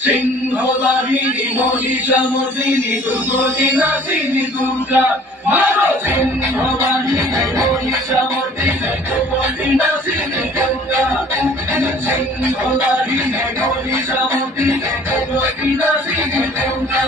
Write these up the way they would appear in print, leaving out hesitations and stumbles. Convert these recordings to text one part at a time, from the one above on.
সিংহবাহিনী মহিষামর্দিনী দুর্গতিনাশিনী দুর্গা মাগো সিংহবাহিনী মহিষামর্দিনী দুর্গতিনাশিনী দুর্গা সিংহবাহিনী মহিষামর্দিনী দুর্গতিনাশিনী দুর্গা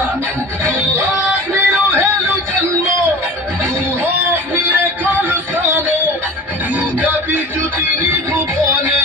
বিদ্যুতিনী ভুবনে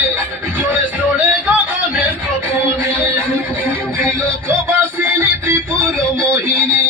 জোরে জোরে গগনের গোপনে ত্রিলোকবাসিনী ত্রিপুর মোহিনী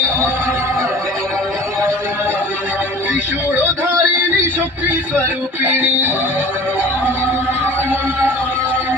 ত্রিশূলধারিণী শক্তি স্বরূপিণী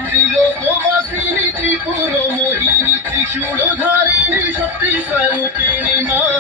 ত্রিলোকবাসিনী ত্রিপুর মোহিনী ত্রিশূলধারিণী শক্তি স্বরূপিণী মা